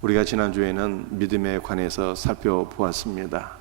우리가 지난주에는 믿음에 관해서 살펴보았습니다.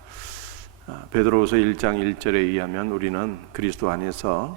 베드로후서 1장 1절에 의하면 우리는 그리스도 안에서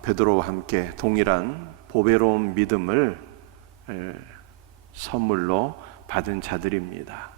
베드로와 함께 동일한 보배로운 믿음을 선물로 받은 자들입니다.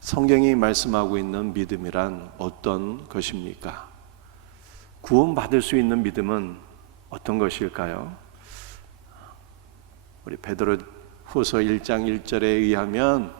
성경이 말씀하고 있는 믿음이란 어떤 것입니까? 구원받을 수 있는 믿음은 어떤 것일까요? 우리 베드로후서 1장 1절에 의하면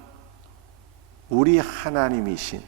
우리 하나님이신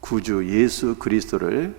구주 예수 그리스도를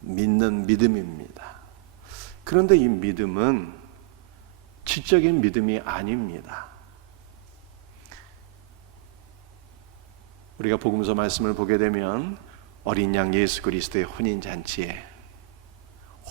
믿는 믿음입니다. 그런데 이 믿음은 지적인 믿음이 아닙니다. 우리가 복음서 말씀을 보게 되면 어린 양 예수 그리스도의 혼인잔치에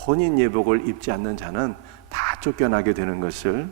혼인 예복을 입지 않는 자는 다 쫓겨나게 되는 것을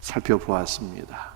살펴보았습니다.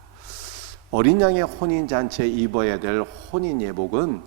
어린 양의 혼인잔치에 입어야 될 혼인 예복은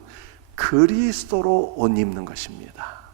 그리스도로 옷 입는 것입니다.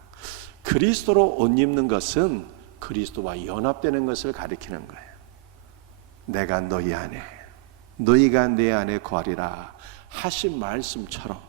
그리스도로 옷 입는 것은 그리스도와 연합되는 것을 가리키는 거예요. 내가 너희 안에 너희가 내 안에 거하리라 하신 말씀처럼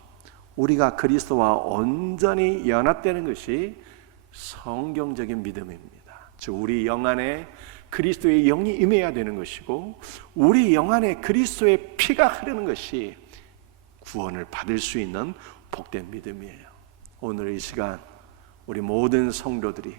우리가 그리스도와 온전히 연합되는 것이 성경적인 믿음입니다. 즉 우리 영 안에 그리스도의 영이 임해야 되는 것이고 우리 영 안에 그리스도의 피가 흐르는 것이 구원을 받을 수 있는 복된 믿음이에요. 오늘 이 시간 우리 모든 성도들이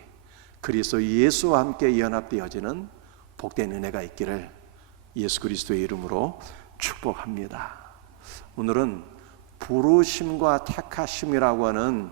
그리스도 예수와 함께 연합되어지는 복된 은혜가 있기를 예수 그리스도의 이름으로 축복합니다. 오늘은 부르심과 택하심이라고 하는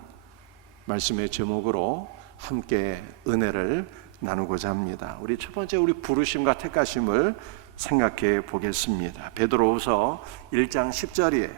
말씀의 제목으로 함께 은혜를 나누고자 합니다. 우리 첫 번째 우리 부르심과 택하심을 생각해 보겠습니다. 베드로후서 1장 10절이에요.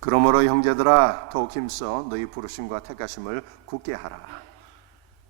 그러므로 형제들아 더욱 힘써 너희 부르심과 택하심을 굳게 하라.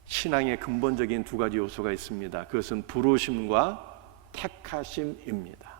신앙의 근본적인 두 가지 요소가 있습니다. 그것은 부르심과 택하심입니다.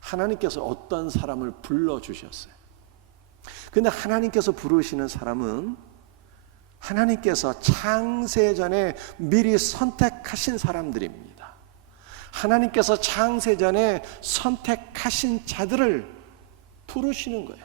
하나님께서 어떤 사람을 불러주셨어요. 그런데 하나님께서 부르시는 사람은 하나님께서 창세전에 미리 선택하신 사람들입니다. 하나님께서 창세전에 선택하신 자들을 부르시는 거예요.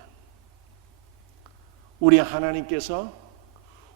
우리 하나님께서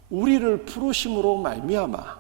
우리를 부르심으로 말미암아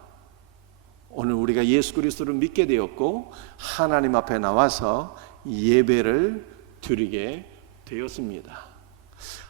오늘 우리가 예수 그리스도를 믿게 되었고 하나님 앞에 나와서 예배를 드리게 되었습니다.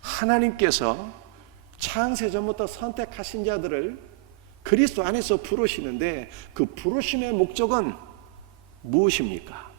하나님께서 창세전부터 선택하신 자들을 그리스도 안에서 부르시는데 그 부르심의 목적은 무엇입니까?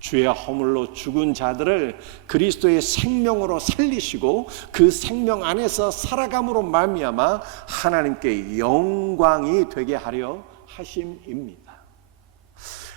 죄의 허물로 죽은 자들을 그리스도의 생명으로 살리시고 그 생명 안에서 살아감으로 말미암아 하나님께 영광이 되게 하려 하심입니다.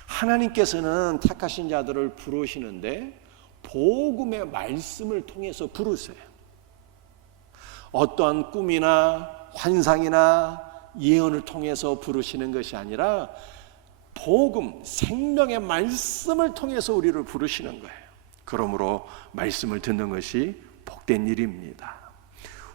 하나님께서는 택하신 자들을 부르시는데 복음의 말씀을 통해서 부르세요. 어떠한 꿈이나 환상이나 예언을 통해서 부르시는 것이 아니라 복음, 생명의 말씀을 통해서 우리를 부르시는 거예요. 그러므로 말씀을 듣는 것이 복된 일입니다.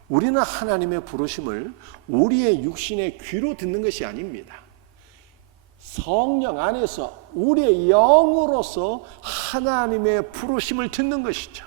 우리는 하나님의 부르심을 우리의 육신의 귀로 듣는 것이 아닙니다. 성령 안에서 우리의 영으로서 하나님의 부르심을 듣는 것이죠.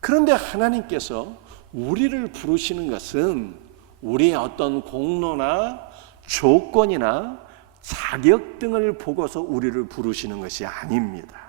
그런데 하나님께서 우리를 부르시는 것은 우리의 어떤 공로나 조건이나 자격 등을 보고서 우리를 부르시는 것이 아닙니다.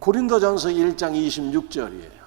고린도전서 1장 26절이에요.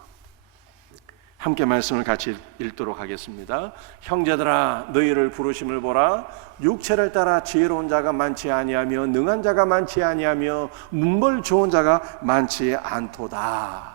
함께 말씀을 같이 읽도록 하겠습니다. 형제들아 너희를 부르심을 보라. 육체를 따라 지혜로운 자가 많지 아니하며 능한 자가 많지 아니하며 문벌 좋은 자가 많지 않도다.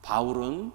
바울은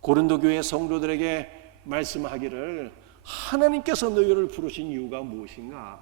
고린도 교회 성도들에게 말씀하기를 하나님께서 너희를 부르신 이유가 무엇인가?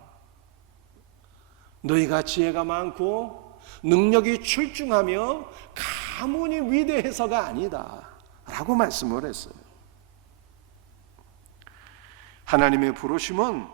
너희가 지혜가 많고 능력이 출중하며 가문이 위대해서가 아니다 라고 말씀을 했어요. 하나님의 부르심은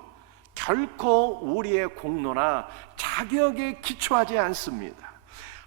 결코 우리의 공로나 자격에 기초하지 않습니다.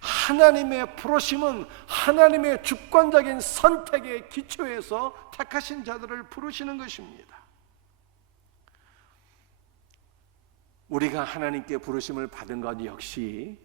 하나님의 부르심은 하나님의 주권적인 선택에 기초해서 택하신 자들을 부르시는 것입니다. 우리가 하나님께 부르심을 받은 것 역시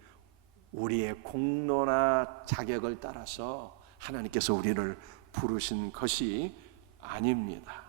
우리의 공로나 자격을 따라서 하나님께서 우리를 부르신 것이 아닙니다.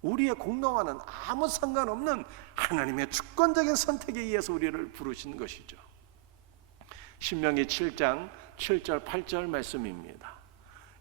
우리의 공로와는 아무 상관없는 하나님의 주권적인 선택에 의해서 우리를 부르신 것이죠. 신명기 7장 7절 8절 말씀입니다.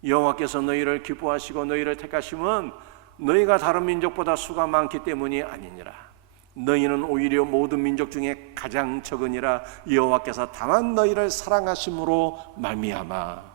여호와께서 너희를 기뻐하시고 너희를 택하심은 너희가 다른 민족보다 수가 많기 때문이 아니니라. 너희는 오히려 모든 민족 중에 가장 적으니라. 여호와께서 다만 너희를 사랑하심으로 말미암아.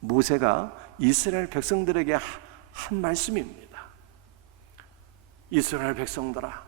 모세가 이스라엘 백성들에게 한 말씀입니다. 이스라엘 백성들아,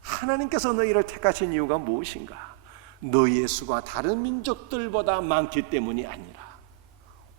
하나님께서 너희를 택하신 이유가 무엇인가? 너희의 수가 다른 민족들보다 많기 때문이 아니라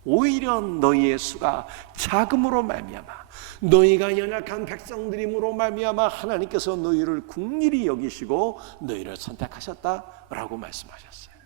오히려 너희의 수가 작음으로 말미암아, 너희가 연약한 백성들임으로 말미암아 하나님께서 너희를 긍휼히 여기시고 너희를 선택하셨다라고 말씀하셨어요.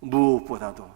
무엇보다도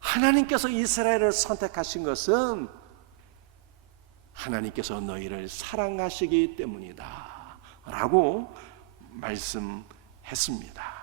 하나님께서 이스라엘을 선택하신 것은 하나님께서 너희를 사랑하시기 때문이다 라고 말씀했습니다.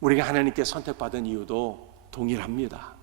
우리가 하나님께 선택받은 이유도 동일합니다.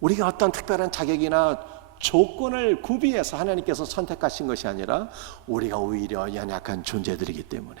우리가 어떤 특별한 자격이나 조건을 구비해서 하나님께서 선택하신 것이 아니라 우리가 오히려 연약한 존재들이기 때문에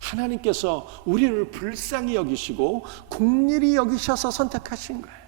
하나님께서 우리를 불쌍히 여기시고 긍휼히 여기셔서 선택하신 거예요.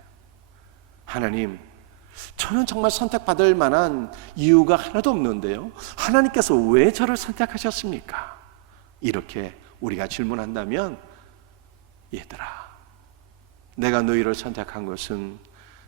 하나님, 저는 정말 선택받을 만한 이유가 하나도 없는데요, 하나님께서 왜 저를 선택하셨습니까? 이렇게 우리가 질문한다면, 얘들아, 내가 너희를 선택한 것은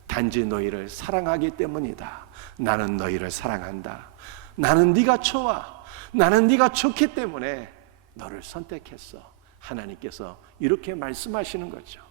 단지 너희를 사랑하기 때문이다. 나는 너희를 사랑한다. 나는 네가 좋아. 나는 네가 좋기 때문에 너를 선택했어. 하나님께서 이렇게 말씀하시는 거죠.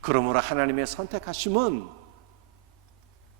그러므로 하나님의 선택하심은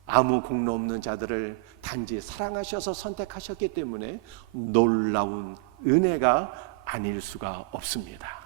아무 공로 없는 자들을 단지 사랑하셔서 선택하셨기 때문에 놀라운 은혜가 아닐 수가 없습니다.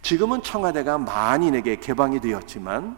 지금은 청와대가 만인에게 개방이 되었지만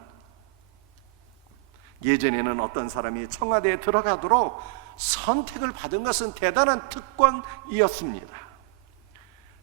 예전에는 어떤 사람이 청와대에 들어가도록 선택을 받은 것은 대단한 특권이었습니다.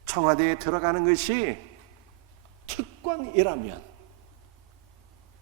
청와대에 들어가는 것이 특권이라면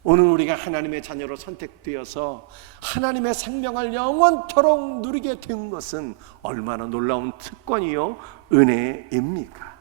오늘 우리가 하나님의 자녀로 선택되어서 하나님의 생명을 영원토록 누리게 된 것은 얼마나 놀라운 특권이요 은혜입니까?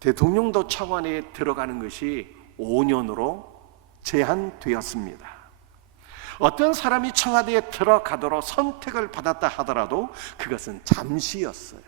대통령도 청와대에 들어가는 것이 5년으로 제한되었습니다. 어떤 사람이 청와대에 들어가도록 선택을 받았다 하더라도 그것은 잠시였어요.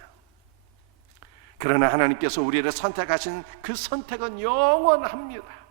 그러나 하나님께서 우리를 선택하신 그 선택은 영원합니다.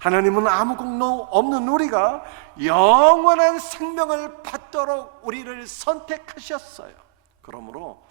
하나님은 아무 공로 없는 우리가 영원한 생명을 받도록 우리를 선택하셨어요. 그러므로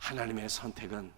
하나님의 선택은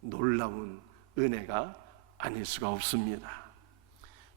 놀라운 은혜가 아닐 수가 없습니다.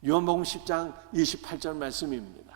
요한복음 10장 28절 말씀입니다.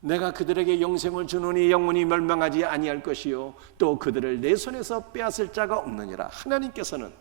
내가 그들에게 영생을 주노니 영원히 멸망하지 아니할 것이요 또 그들을 내 손에서 빼앗을 자가 없느니라. 하나님께서는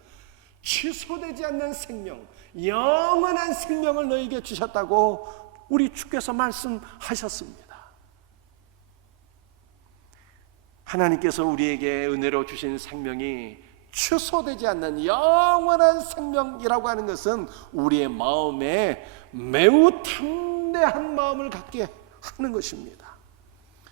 취소되지 않는 생명, 영원한 생명을 너에게 주셨다고 우리 주께서 말씀하셨습니다. 하나님께서 우리에게 은혜로 주신 생명이 취소되지 않는 영원한 생명이라고 하는 것은 우리의 마음에 매우 담대한 마음을 갖게 하는 것입니다.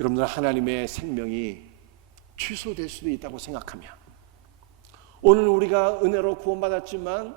여러분들, 하나님의 생명이 취소될 수도 있다고 생각하면, 오늘 우리가 은혜로 구원받았지만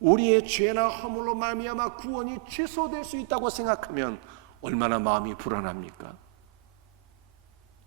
우리의 죄나 허물로 말미암아 구원이 취소될 수 있다고 생각하면 얼마나 마음이 불안합니까?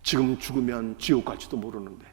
지금 죽으면 지옥 갈지도 모르는데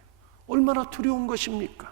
얼마나 두려운 것입니까?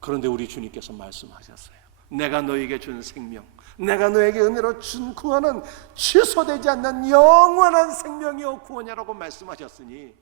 그런데 우리 주님께서 말씀하셨어요. 내가 너에게 준 생명, 내가 너에게 은혜로 준 구원은 취소되지 않는 영원한 생명이요 구원이라고 말씀하셨으니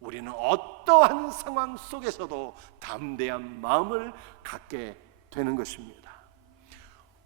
우리는 어떠한 상황 속에서도 담대한 마음을 갖게 되는 것입니다.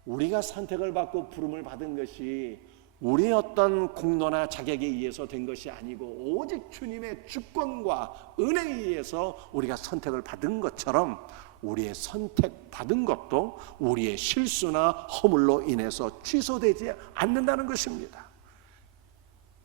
우리가 선택을 받고 부름을 받은 것이 우리의 어떤 공로나 자격에 의해서 된 것이 아니고 오직 주님의 주권과 은혜에 의해서 우리가 선택을 받은 것처럼 우리의 선택받은 것도 우리의 실수나 허물로 인해서 취소되지 않는다는 것입니다.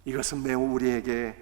이것은 매우 우리에게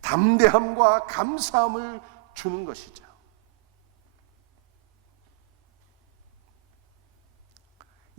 담대함과 감사함을 주는 것이죠.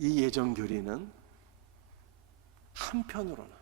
이 예정교리는 한편으로는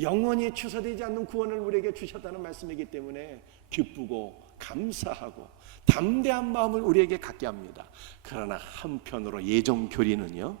영원히 취소되지 않는 구원을 우리에게 주셨다는 말씀이기 때문에 기쁘고 감사하고 담대한 마음을 우리에게 갖게 합니다. 그러나 한편으로 예정교리는요,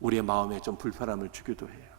우리의 마음에 좀 불편함을 주기도 해요.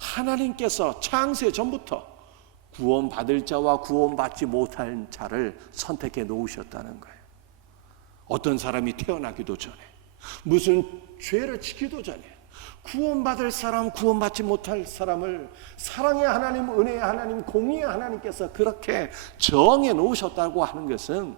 하나님께서 창세 전부터 구원받을 자와 구원받지 못할 자를 선택해 놓으셨다는 거예요. 어떤 사람이 태어나기도 전에, 무슨 죄를 지기도 전에 구원받을 사람, 구원받지 못할 사람을 사랑의 하나님, 은혜의 하나님, 공의의 하나님께서 그렇게 정해 놓으셨다고 하는 것은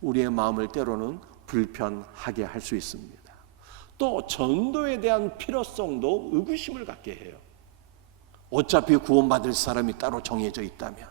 우리의 마음을 때로는 불편하게 할 수 있습니다. 또 전도에 대한 필요성도 의구심을 갖게 해요. 어차피 구원받을 사람이 따로 정해져 있다면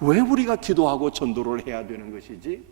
왜 우리가 기도하고 전도를 해야 되는 것이지?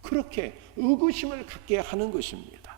그렇게 의구심을 갖게 하는 것입니다.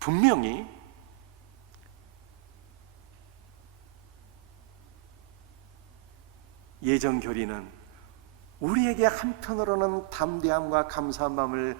분명히 예정교리는 우리에게 한편으로는 담대함과 감사한 마음을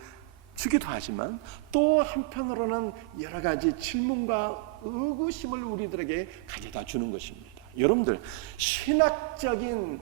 주기도 하지만 또 한편으로는 여러 가지 질문과 의구심을 우리들에게 가져다 주는 것입니다. 여러분들, 신학적인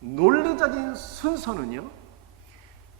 논리적인 순서는요,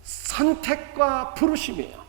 선택과 부르심이에요.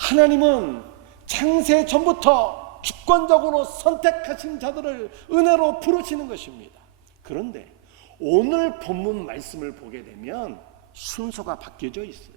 하나님은 창세 전부터 주권적으로 선택하신 자들을 은혜로 부르시는 것입니다. 그런데 오늘 본문 말씀을 보게 되면 순서가 바뀌어져 있어요.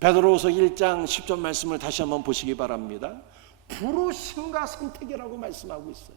베드로후서 1장 10절 말씀을 다시 한번 보시기 바랍니다. 부르심과 선택이라고 말씀하고 있어요.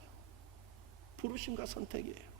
부르심과 선택이에요.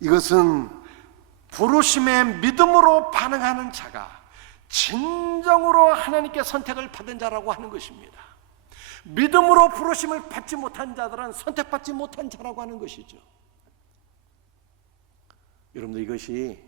이것은 부르심에 믿음으로 반응하는 자가 진정으로 하나님께 선택을 받은 자라고 하는 것입니다. 믿음으로 부르심을 받지 못한 자들은 선택받지 못한 자라고 하는 것이죠. 여러분들, 이것이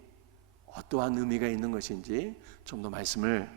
어떠한 의미가 있는 것인지 좀 더 말씀을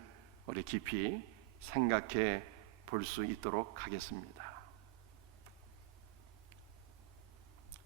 우리 깊이 생각해 볼 수 있도록 하겠습니다.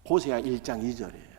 호세아 1장 2절이에요.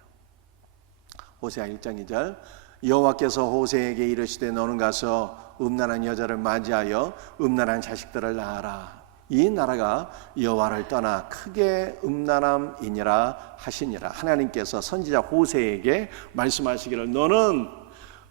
호세아 1장 2절, 여호와께서 호세에게 이르시되 너는 가서 음란한 여자를 맞이하여 음란한 자식들을 낳아라. 이 나라가 여호와를 떠나 크게 음란함이니라 하시니라. 하나님께서 선지자 호세에게 말씀하시기를 너는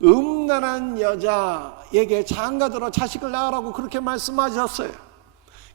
음란한 여자에게 장가들어 자식을 낳으라고 그렇게 말씀하셨어요.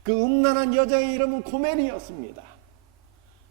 그 음란한 여자의 이름은 고멜이었습니다.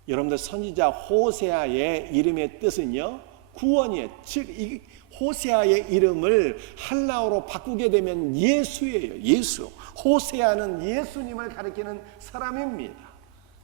여러분들, 선지자 호세아의 이름의 뜻은요, 구원이에요. 즉 이 호세아의 이름을 할라어로 바꾸게 되면 예수예요. 예수. 호세아는 예수님을 가리키는 사람입니다.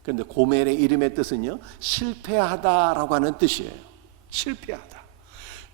그런데 고멜의 이름의 뜻은요, 실패하다라고 하는 뜻이에요. 실패하다.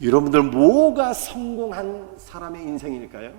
여러분들, 뭐가 성공한 사람의 인생일까요?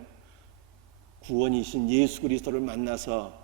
구원이신 예수 그리스도를 만나서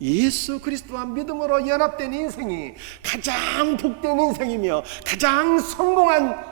예수 그리스도와 믿음으로 연합된 인생이 가장 복된 인생이며 가장 성공한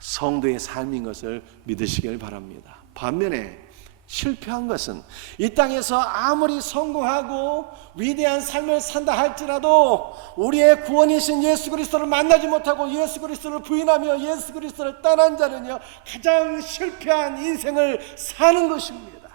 성도의 삶인 것을 믿으시길 바랍니다. 반면에 실패한 것은 이 땅에서 아무리 성공하고 위대한 삶을 산다 할지라도 우리의 구원이신 예수 그리스도를 만나지 못하고 예수 그리스도를 부인하며 예수 그리스도를 떠난 자는요, 가장 실패한 인생을 사는 것입니다.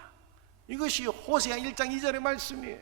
이것이 호세아 1장 2절의 말씀이에요.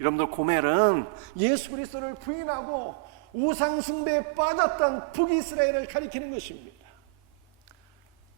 여러분들, 고멜은 예수 그리스도를 부인하고 우상 숭배에 빠졌던 북이스라엘을 가리키는 것입니다.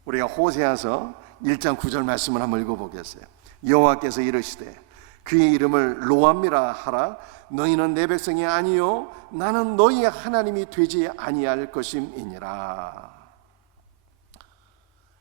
우리가 호세아서 1장 9절 말씀을 한번 읽어보겠어요. 여호와께서 이르시되 그의 이름을 로암이라 하라. 너희는 내 백성이 아니요 나는 너희의 하나님이 되지 아니할 것임이니라.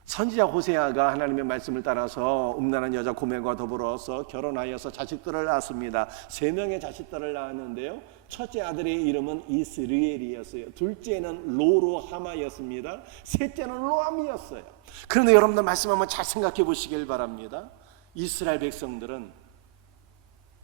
선지자 호세아가 하나님의 말씀을 따라서 음란한 여자 고멜과 더불어서 결혼하여서 자식들을 낳았습니다. 3명의 자식들을 낳았는데요, 첫째 아들의 이름은 이스르엘이었어요. 둘째는 로로하마였습니다. 셋째는 로암이었어요. 그런데 여러분들, 말씀 한번 잘 생각해 보시길 바랍니다. 이스라엘 백성들은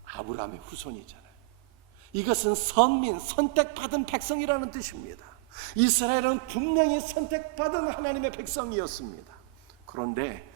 아브라함의 후손이잖아요. 이것은 선민, 선택받은 백성이라는 뜻입니다. 이스라엘은 분명히 선택받은 하나님의 백성이었습니다. 그런데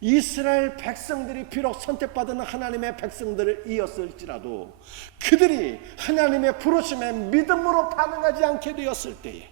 이스라엘 백성들이 비록 선택받은 하나님의 백성들이었을지라도 그들이 하나님의 부르심에 믿음으로 반응하지 않게 되었을 때에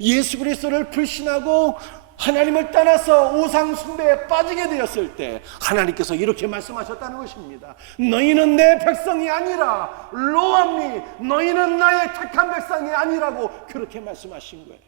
예수 그리스도를 불신하고 하나님을 떠나서 우상 숭배에 빠지게 되었을 때 하나님께서 이렇게 말씀하셨다는 것입니다. 너희는 내 백성이 아니라 로암니, 너희는 나의 택한 백성이 아니라고 그렇게 말씀하신 거예요.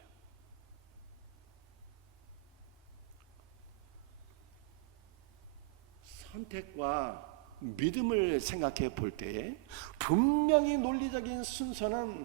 선택과 믿음을 생각해 볼 때에 분명히 논리적인 순서는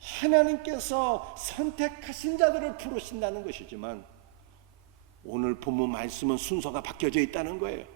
하나님께서 선택하신 자들을 부르신다는 것이지만 오늘 본문 말씀은 순서가 바뀌어져 있다는 거예요.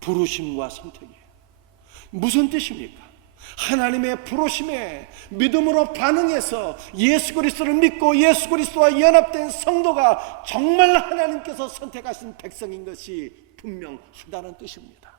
부르심과 선택이에요. 무슨 뜻입니까? 하나님의 부르심에 믿음으로 반응해서 예수 그리스도를 믿고 예수 그리스도와 연합된 성도가 정말 하나님께서 선택하신 백성인 것이 분명하다는 뜻입니다.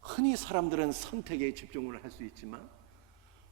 흔히 사람들은 선택에 집중을 할 수 있지만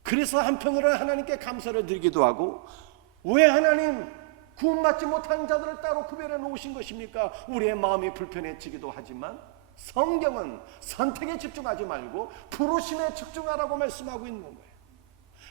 그래서 한편으로는 하나님께 감사를 드리기도 하고 왜 하나님 구원받지 못한 자들을 따로 구별해 놓으신 것입니까? 우리의 마음이 불편해지기도 하지만 성경은 선택에 집중하지 말고 부르심에 집중하라고 말씀하고 있는 거예요.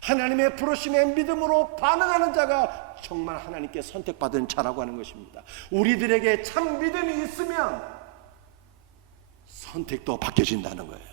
하나님의 부르심에 믿음으로 반응하는 자가 정말 하나님께 선택받은 자라고 하는 것입니다. 우리들에게 참 믿음이 있으면 선택도 바뀌어진다는 거예요.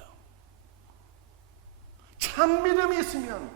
참 믿음이 있으면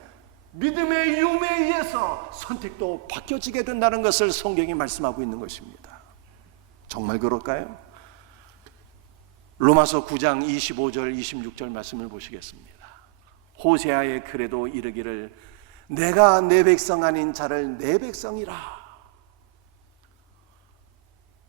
믿음의 유무에 의해서 선택도 바뀌어지게 된다는 것을 성경이 말씀하고 있는 것입니다. 정말 그럴까요? 로마서 9장 25절 26절 말씀을 보시겠습니다. 호세아의 글에도 이르기를 내가 내 백성 아닌 자를 내 백성이라.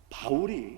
바울이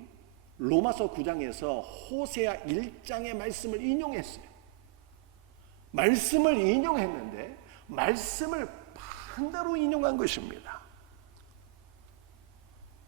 로마서 9장에서 호세아 1장의 말씀을 인용했어요. 말씀을 인용했는데 말씀을 반대로 인용한 것입니다.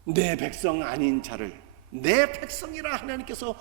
내 백성 아닌 자를 내 백성이라 하나님께서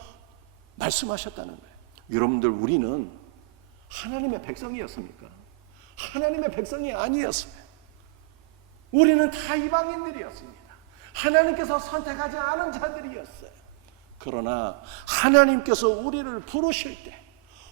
말씀하셨다는 거예요. 여러분들, 우리는 하나님의 백성이었습니까? 하나님의 백성이 아니었어요. 우리는 다 이방인들이었습니다. 하나님께서 선택하지 않은 자들이었어요. 그러나 하나님께서 우리를 부르실 때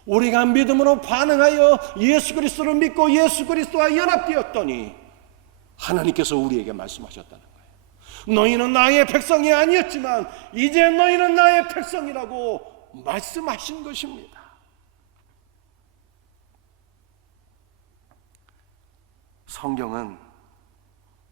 우리가 믿음으로 반응하여 예수 그리스도를 믿고 예수 그리스도와 연합되었더니 하나님께서 우리에게 말씀하셨다는 거예요. 너희는 나의 백성이 아니었지만 이제 너희는 나의 백성이라고 말씀하신 것입니다. 성경은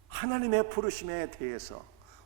하나님의 부르심에 대해서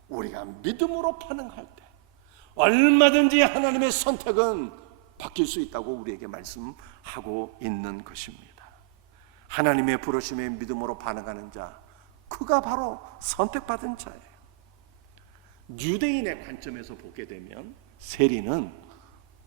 우리가 믿음으로 반응할 때 얼마든지 하나님의 선택은 바뀔 수 있다고 우리에게 말씀하고 있는 것입니다. 하나님의 부르심에 믿음으로 반응하는 자, 그가 바로 선택받은 자예요. 유대인의 관점에서 보게 되면 세리는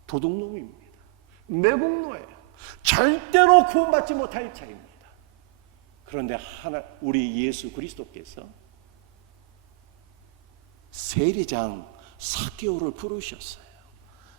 도둑놈입니다. 매국노예요. 절대로 구원받지 못할 자입니다. 그런데 우리 예수 그리스도께서 세리장 삭개오를 부르셨어요.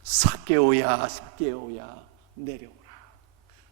삭개오야, 삭개오야, 내려오라.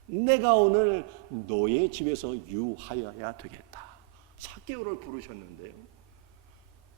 내가 오늘 너의 집에서 유하여야 되겠다. 삭개오를 부르셨는데요,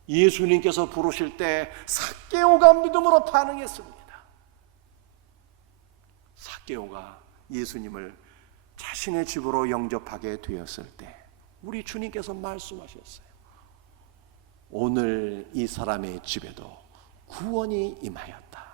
예수님께서 부르실 때 삭개오가 믿음으로 반응했습니다. 삭개오가 예수님을 자신의 집으로 영접하게 되었을 때 우리 주님께서 말씀하셨어요. 오늘 이 사람의 집에도 구원이 임하였다.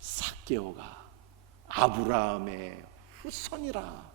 삭개오가 아브라함의 후손이라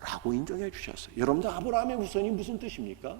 라고 인정해 주셨어요. 여러분들, 아브라함의 후손이 무슨 뜻입니까?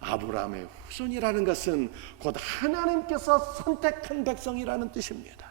아브라함의 후손이라는 것은 곧 하나님께서 선택한 백성이라는 뜻입니다.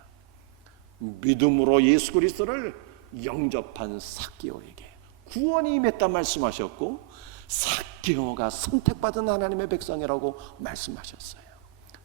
믿음으로 예수 그리스도를 영접한 삭개오에게 구원이 임했다 말씀하셨고, 삭개오가 선택받은 하나님의 백성이라고 말씀하셨어요.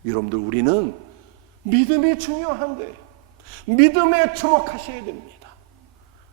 여러분들, 우리는 믿음이 중요한 거예요. 믿음에 주목하셔야 됩니다.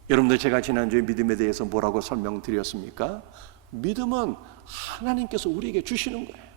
여러분들, 제가 지난주에 믿음에 대해서 뭐라고 설명드렸습니까? 믿음은 하나님께서 우리에게 주시는 거예요.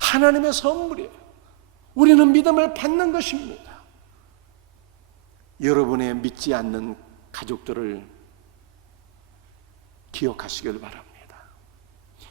하나님의 선물이에요. 우리는 믿음을 받는 것입니다. 여러분의 믿지 않는 가족들을 기억하시길 바랍니다.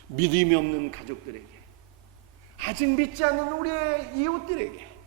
믿음이 없는 가족들에게, 아직 믿지 않는 우리의 이웃들에게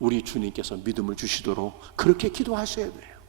우리 주님께서 믿음을 주시도록 그렇게 기도하셔야 돼요.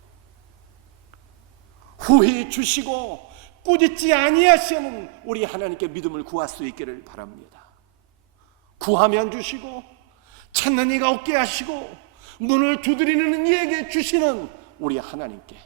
후회 주시고 꾸짖지 아니하시는 우리 하나님께 믿음을 구할 수 있기를 바랍니다. 구하면 주시고 찾는 이가 얻게 하시고 문을 두드리는 이에게 주시는 우리 하나님께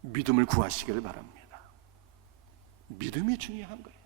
믿음을 구하시기를 바랍니다. 믿음이 중요한 거예요.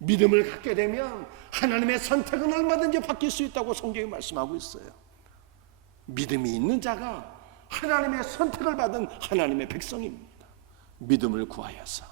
믿음을 갖게 되면 하나님의 선택은 얼마든지 바뀔 수 있다고 성경이 말씀하고 있어요. 믿음이 있는 자가 하나님의 선택을 받은 하나님의 백성입니다. 믿음을 구하여서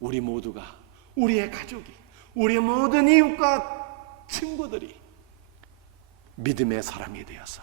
우리 모두가, 우리의 가족이, 우리의 모든 이웃과 친구들이 믿음의 사람이 되어서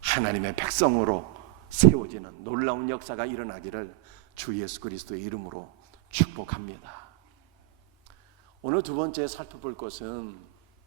하나님의 백성으로 세워지는 놀라운 역사가 일어나기를 주 예수 그리스도의 이름으로 축복합니다. 오늘 두 번째 살펴볼 것은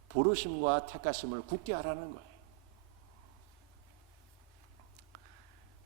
부르심과 택하심을 굳게 하라는 거예요.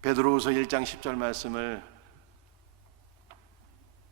베드로후서 1장 10절 말씀을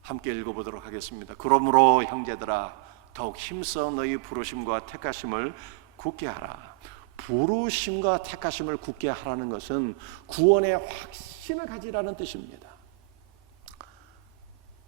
함께 읽어보도록 하겠습니다. 그러므로 형제들아 더욱 힘써 너희 부르심과 택하심을 굳게 하라. 부르심과 택하심을 굳게 하라는 것은 구원의 확신을 가지라는 뜻입니다.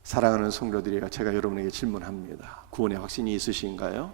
사랑하는 성도들이여, 제가 여러분에게 질문합니다. 구원의 확신이 있으신가요?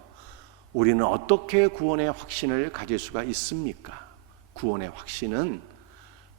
우리는 어떻게 구원의 확신을 가질 수가 있습니까? 구원의 확신은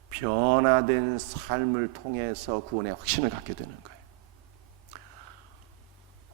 변화된 삶을 통해서 구원의 확신을 갖게 되는 거예요.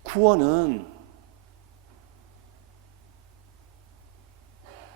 구원은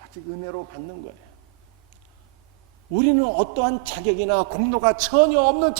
아직 은혜로 받는 거예요. 우리는 어떠한 자격이나 공로가 전혀 없는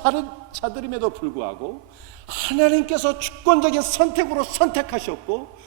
자들임에도 불구하고 하나님께서 주권적인 선택으로 선택하셨고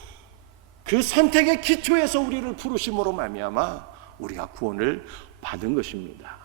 그 선택의 기초에서 우리를 부르심으로 말미암아 우리가 구원을 받은 것입니다.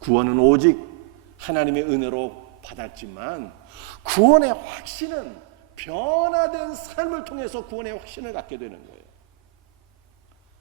구원은 오직 하나님의 은혜로 받았지만 구원의 확신은 변화된 삶을 통해서 구원의 확신을 갖게 되는 거예요.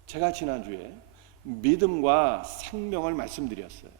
제가 지난주에 믿음과 생명을 말씀드렸어요.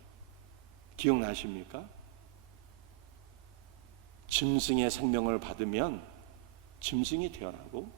기억나십니까? 짐승의 생명을 받으면 짐승이 태어나고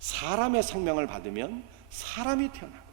사람의 생명을 받으면 사람이 태어나고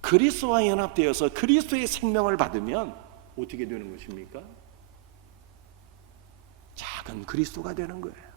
그리스도와 연합되어서 그리스도의 생명을 받으면 어떻게 되는 것입니까? 작은 그리스도가 되는 거예요.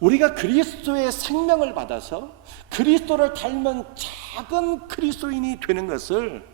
우리가 그리스도의 생명을 받아서 그리스도를 닮은 작은 그리스도인이 되는 것을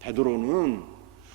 베드로는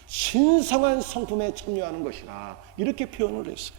신성한 성품에 참여하는 것이라 이렇게 표현을 했어요.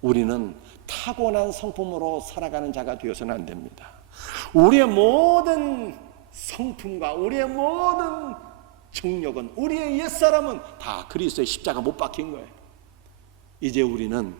우리는 타고난 성품으로 살아가는 자가 되어서는 안 됩니다. 우리의 모든 성품과 우리의 모든 정력은, 우리의 옛사람은 다 그리스도의 십자가 못 박힌 거예요. 이제 우리는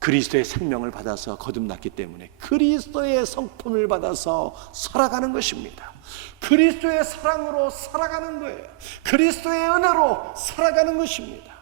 그리스도의 생명을 받아서 거듭났기 때문에 그리스도의 성품을 받아서 살아가는 것입니다. 그리스도의 사랑으로 살아가는 거예요. 그리스도의 은혜로 살아가는 것입니다.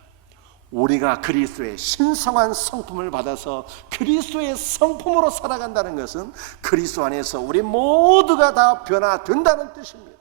우리가 그리스도의 신성한 성품을 받아서 그리스도의 성품으로 살아간다는 것은 그리스도 안에서 우리 모두가 다 변화된다는 뜻입니다.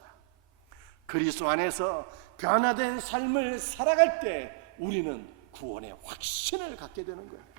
그리스도 안에서 변화된 삶을 살아갈 때 우리는 구원의 확신을 갖게 되는 거예요.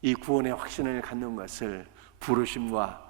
이 구원의 확신을 갖는 것을 부르심과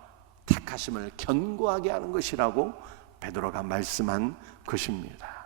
택하심을 견고하게 하는 것이라고 베드로가 말씀한 것입니다.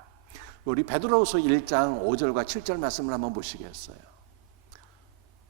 우리 베드로후서 1장 5절과 7절 말씀을 한번 보시겠어요?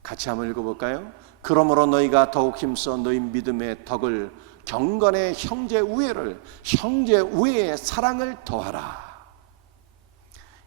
같이 한번 읽어볼까요? 그러므로 너희가 더욱 힘써 너희 믿음의 덕을 경건의 형제 우애의 사랑을 더하라.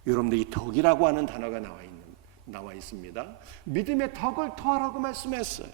여러분들 이 덕이라고 하는 단어가 나와 있습니다. 믿음의 덕을 더하라고 말씀했어요.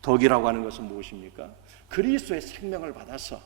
덕이라고 하는 것은 무엇입니까? 그리스도의 생명을 받아서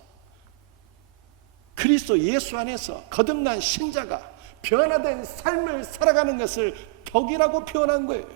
그리스도 예수 안에서 거듭난 신자가 변화된 삶을 살아가는 것을 덕이라고 표현한 거예요.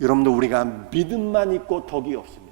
여러분들 우리가 믿음만 있고 덕이 없으면,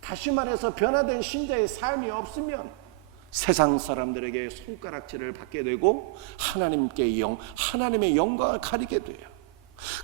다시 말해서 변화된 신자의 삶이 없으면 세상 사람들에게 손가락질을 받게 되고 하나님의 영광을 가리게 돼요.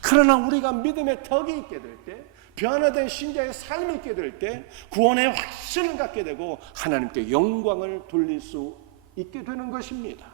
그러나 우리가 믿음의 덕이 있게 될 때, 변화된 신자의 삶이 있게 될 때 구원의 확신을 갖게 되고 하나님께 영광을 돌릴 수 있게 되는 것입니다.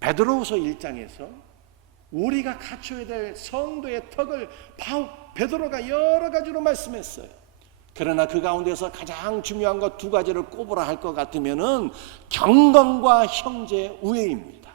베드로후서 1장에서 우리가 갖춰야 될 성도의 덕을 베드로가 여러 가지로 말씀했어요. 그러나 그 가운데서 가장 중요한 것 두 가지를 꼽으라 할 것 같으면은 경건과 형제 우애입니다.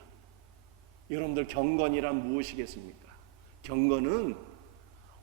여러분들, 경건이란 무엇이겠습니까? 경건은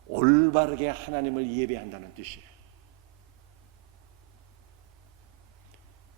올바르게 하나님을 예배한다는 뜻이에요.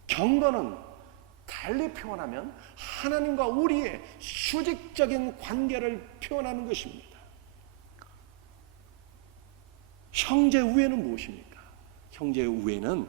경건은 달리 표현하면 하나님과 우리의 수직적인 관계를 표현하는 것입니다. 형제 우애는 무엇입니까? 형제 우애는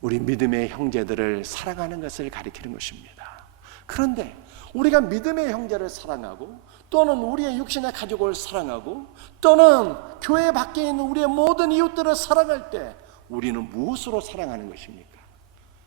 우리 믿음의 형제들을 사랑하는 것을 가리키는 것입니다. 그런데 우리가 믿음의 형제를 사랑하고 또는 우리의 육신의 가족을 사랑하고 또는 교회 밖에 있는 우리의 모든 이웃들을 사랑할 때 우리는 무엇으로 사랑하는 것입니까?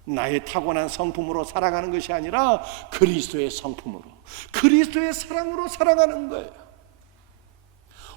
나의 타고난 성품으로 사랑하는 것이 아니라 그리스도의 성품으로, 그리스도의 사랑으로 사랑하는 거예요.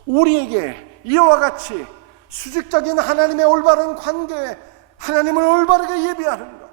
우리에게 이와 같이 수직적인 하나님의 올바른 관계, 하나님을 올바르게 예배하는 것,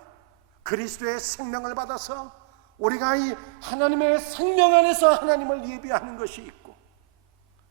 그리스도의 생명을 받아서 우리가 이 하나님의 생명 안에서 하나님을 예배하는 것이 있고,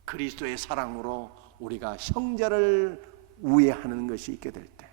그리스도의 사랑으로 우리가 형제를 우애하는 것이 있게 될 때,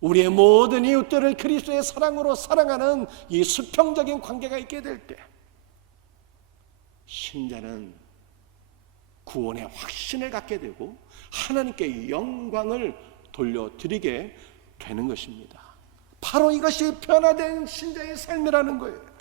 우리의 모든 이웃들을 그리스도의 사랑으로 사랑하는 이 수평적인 관계가 있게 될 때, 신자는 구원의 확신을 갖게 되고 하나님께 영광을 돌려드리게 되는 것입니다. 바로 이것이 변화된 신자의 삶이라는 거예요.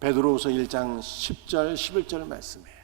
베드로후서 1장 10절 11절 말씀이에요.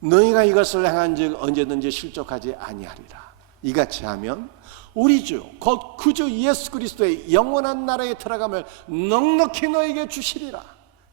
너희가 이것을 행한즉 언제든지 실족하지 아니하리라. 이같이 하면 우리 주 곧 그 주 예수 그리스도의 영원한 나라에 들어감을 넉넉히 너에게 주시리라.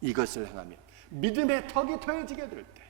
이것을 행하면 믿음의 덕이 더해지게 될 때,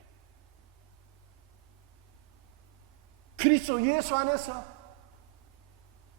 그리스도 예수 안에서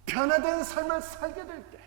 변화된 삶을 살게 될 때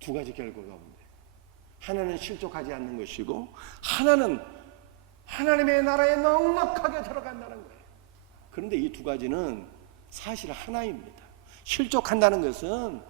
두 가지 결과가 옵니다. 하나는 실족하지 않는 것이고 하나는 하나님의 나라에 넉넉하게 들어간다는 거예요. 그런데 이 두 가지는 사실 하나입니다. 실족한다는 것은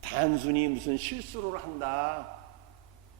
단순히 무슨 실수를 한다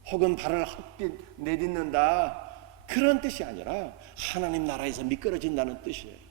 혹은 발을 헛짓 내딛는다 그런 뜻이 아니라 하나님 나라에서 미끄러진다는 뜻이에요.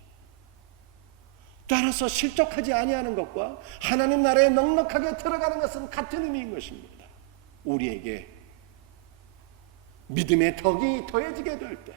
따라서 실족하지 아니하는 것과 하나님 나라에 넉넉하게 들어가는 것은 같은 의미인 것입니다. 우리에게 믿음의 덕이 더해지게 될 때,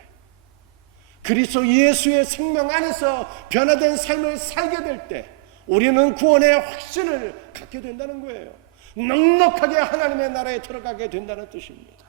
그리스도 예수의 생명 안에서 변화된 삶을 살게 될 때 우리는 구원의 확신을 갖게 된다는 거예요. 넉넉하게 하나님의 나라에 들어가게 된다는 뜻입니다.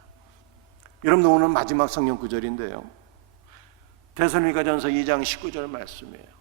여러분들, 오늘 마지막 성경 구절인데요, 데살로니가전서 2장 19절 말씀이에요.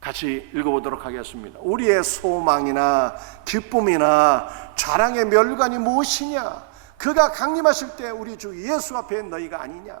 같이 읽어보도록 하겠습니다. 우리의 소망이나 기쁨이나 자랑의 멸관이 무엇이냐? 그가 강림하실 때 우리 주 예수 앞에 너희가 아니냐?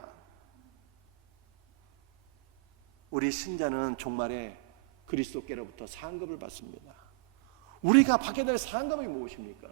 우리 신자는 종말에 그리스도께로부터 상급을 받습니다. 우리가 받게 될 상급이 무엇입니까?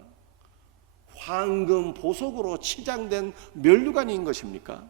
황금, 보석으로 치장된 면류관인 것입니까?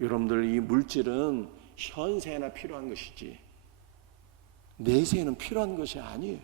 여러분들, 이 물질은 현세에나 필요한 것이지 내세에는 필요한 것이 아니에요.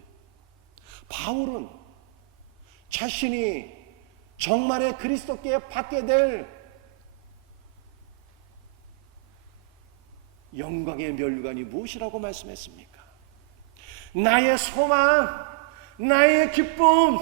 바울은 자신이 정말에 그리스도께 받게 될 영광의 면류관이 무엇이라고 말씀했습니까? 나의 소망, 나의 기쁨,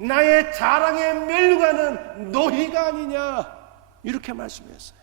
나의 자랑의 면류관은 너희가 아니냐, 이렇게 말씀했어요.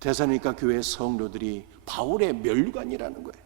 데살로니가 교회 성도들이 바울의 면류관이라는 거예요.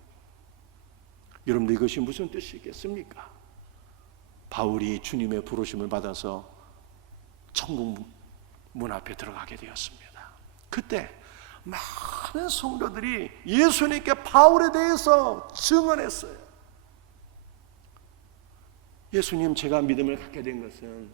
여러분들, 이것이 무슨 뜻이겠습니까? 바울이 주님의 부르심을 받아서 천국 문 앞에 들어가게 되었습니다. 그때 많은 성도들이 예수님께 바울에 대해서 증언했어요. 예수님, 제가 믿음을 갖게 된 것은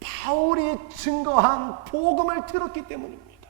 바울이 증거한 복음을 들었기 때문입니다.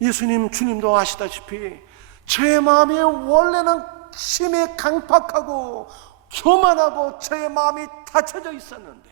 예수님, 주님도 아시다시피 제 마음이 원래는 심히 강팍하고 교만하고 저의 마음이 닫혀져 있었는데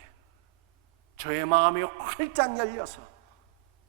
저의 마음이 활짝 열려서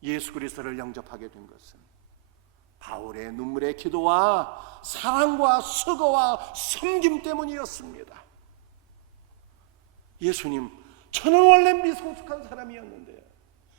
예수 그리스도를 영접하게 된 것은 바울의 눈물의 기도와 사랑과 수고와 섬김 때문이었습니다. 예수님, 저는 원래 미성숙한 사람이었는데요,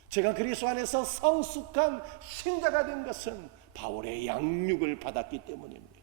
제가 그리스도 안에서 성숙한 신자가 된 것은 바울의 양육을 받았기 때문입니다.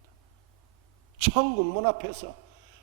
천국문 앞에서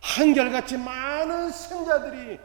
한결같이 많은 신자들이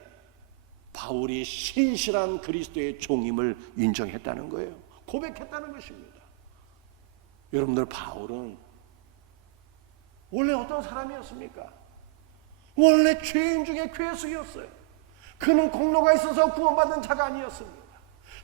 바울이 신실한 그리스도의 종임을 인정했다는 거예요. 고백했다는 것입니다. 여러분들, 바울은 원래 어떤 사람이었습니까? 원래 죄인 중에 괴수였어요. 그는 공로가 있어서 구원받은 자가 아니었습니다.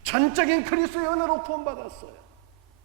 전적인 그리스도의 은혜로 구원받았어요.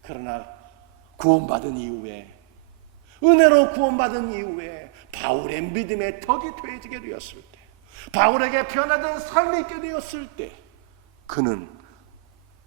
그러나 구원받은 이후에, 은혜로 구원받은 이후에 바울의 믿음의 덕이 더해지게 되었을 때, 바울에게 변화된 삶이 있게 되었을 때, 그는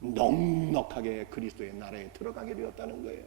넉넉하게 그리스도의 나라에 들어가게 되었다는 거예요.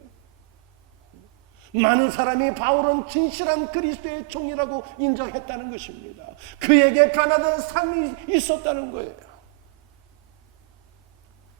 많은 사람이 바울은 진실한 그리스도의 종이라고 인정했다는 것입니다. 그에게 변화된 삶이 있었다는 거예요.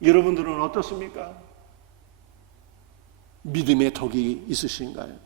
여러분들은 어떻습니까? 믿음의 덕이 있으신가요?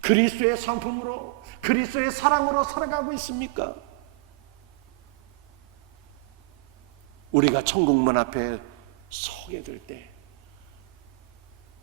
그리스도의 성품으로, 그리스도의 사랑으로 살아가고 있습니까? 우리가 천국문 앞에 서게 될 때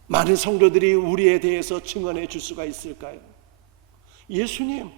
많은 성도들이 우리에 대해서 증언해 줄 수가 있을까요? 예수님,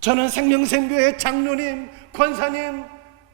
저는 생명생교회 장로님, 권사님,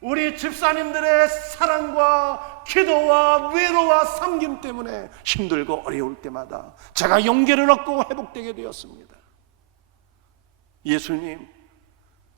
우리 집사님들의 사랑과 기도와 위로와 섬김 때문에 힘들고 어려울 때마다 제가 용기를 얻고 회복되게 되었습니다. 예수님,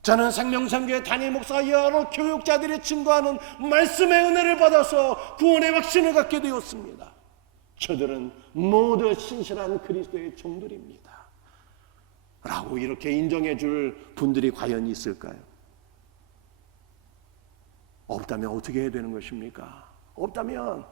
저는 생명생교회 담임 목사 여러 교육자들이 증거하는 말씀의 은혜를 받아서 구원의 확신을 갖게 되었습니다. 저들은 모두 신실한 그리스도의 종들입니다 라고 이렇게 인정해 줄 분들이 과연 있을까요? 없다면 어떻게 해야 되는 것입니까? 없다면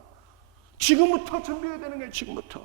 지금부터 준비해야 되는 거예요. 지금부터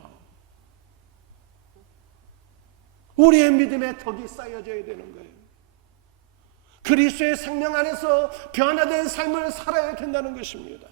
우리의 믿음의 덕이 쌓여져야 되는 거예요. 그리스도의 생명 안에서 변화된 삶을 살아야 된다는 것입니다.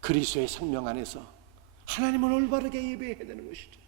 그리스도의 생명 안에서 하나님을 올바르게 예배해야 되는 것이죠.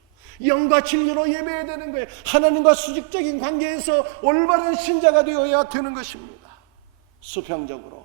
영과 진리로 예배해야 되는 거예요. 하나님과 수직적인 관계에서 올바른 신자가 되어야 되는 것입니다. 수평적으로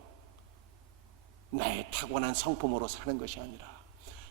나의 타고난 성품으로 사는 것이 아니라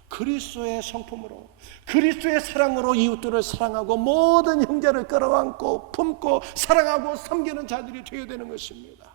그리스도의 성품으로, 그리스도의 사랑으로 이웃들을 사랑하고 모든 형제를 끌어안고 품고 사랑하고 섬기는 자들이 되어야 되는 것입니다.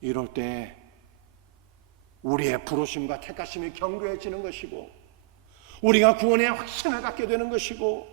이럴 때 우리의 부르심과 택하심이 견고해지는 것이고, 우리가 구원의 확신을 갖게 되는 것이고,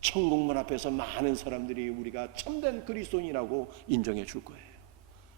천국문 앞에서 많은 사람들이 우리가 참된 그리스도인이라고 인정해 줄 거예요.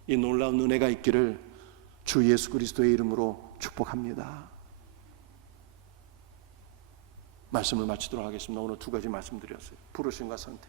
이 놀라운 은혜가 있기를 주 예수 그리스도의 이름으로 축복합니다. 말씀을 마치도록 하겠습니다. 오늘 두 가지 말씀드렸어요. 부르심과 선택.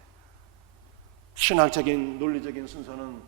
신학적인 논리적인 순서는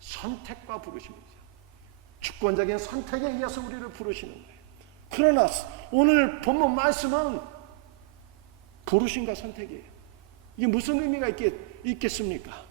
선택과 부르심이죠. 주권적인 선택에 의해서 우리를 부르시는 거예요. 그러나 오늘 본문 말씀은 부르심과 선택이에요. 이게 무슨 의미가 있겠습니까?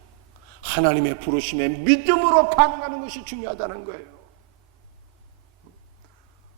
하나님의 부르심에 믿음으로 반응하는 것이 중요하다는 거예요.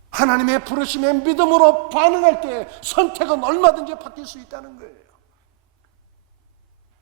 하나님의 부르심에 믿음으로 반응할 때 선택은 얼마든지 바뀔 수 있다는 거예요.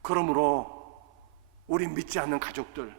그러므로 우리 믿지 않는 가족들,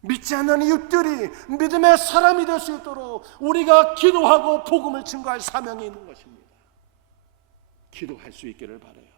믿지 않는 이웃들이 믿음의 사람이 될 수 있도록 우리가 기도하고 복음을 증거할 사명이 있는 것입니다. 기도할 수 있기를 바라요.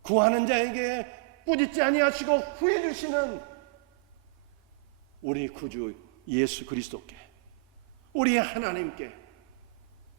구하는 자에게 꾸짖지 아니하시고 후해 주시는 우리 구주 예수 그리스도께, 우리 하나님께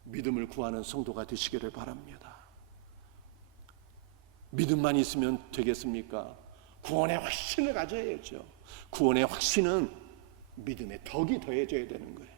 믿음을 구하는 성도가 되시기를 바랍니다. 믿음만 있으면 되겠습니까? 구원의 확신을 가져야죠. 구원의 확신은 믿음의 덕이 더해져야 되는 거예요.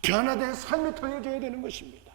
변화된 삶이 더해져야 되는 것입니다.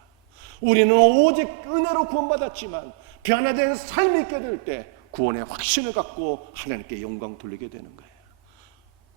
우리는 오직 은혜로 구원받았지만 변화된 삶이 있게 될 때 구원의 확신을 갖고 하나님께 영광 돌리게 되는 거예요.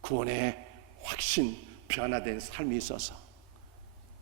구원의 확신, 변화된 삶이 있어서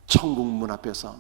천국 문 앞에서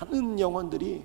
많은 영혼들이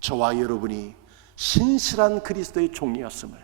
저와 여러분이 신실한 그리스도의 종이었음을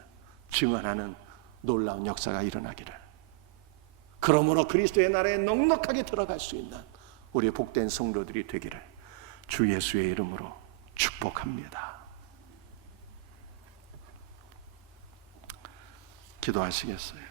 증언하는 놀라운 역사가 일어나기를, 그러므로 그리스도의 나라에 넉넉하게 들어갈 수 있는 우리의 복된 성도들이 되기를 주 예수의 이름으로 축복합니다. 기도하시겠어요?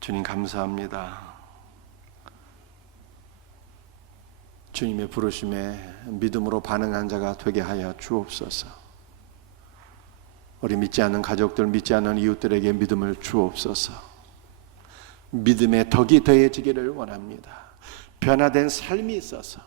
주님 감사합니다. 주님의 부르심에 믿음으로 반응한 자가 되게 하여 주옵소서. 우리 믿지 않는 가족들, 믿지 않는 이웃들에게 믿음을 주옵소서. 믿음의 덕이 더해지기를 원합니다. 변화된 삶이 있어서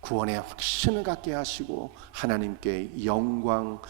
구원의 확신을 갖게 하시고 하나님께 영광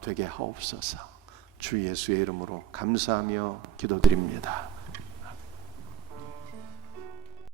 되게 하옵소서. 주 예수의 이름으로 감사하며 기도드립니다.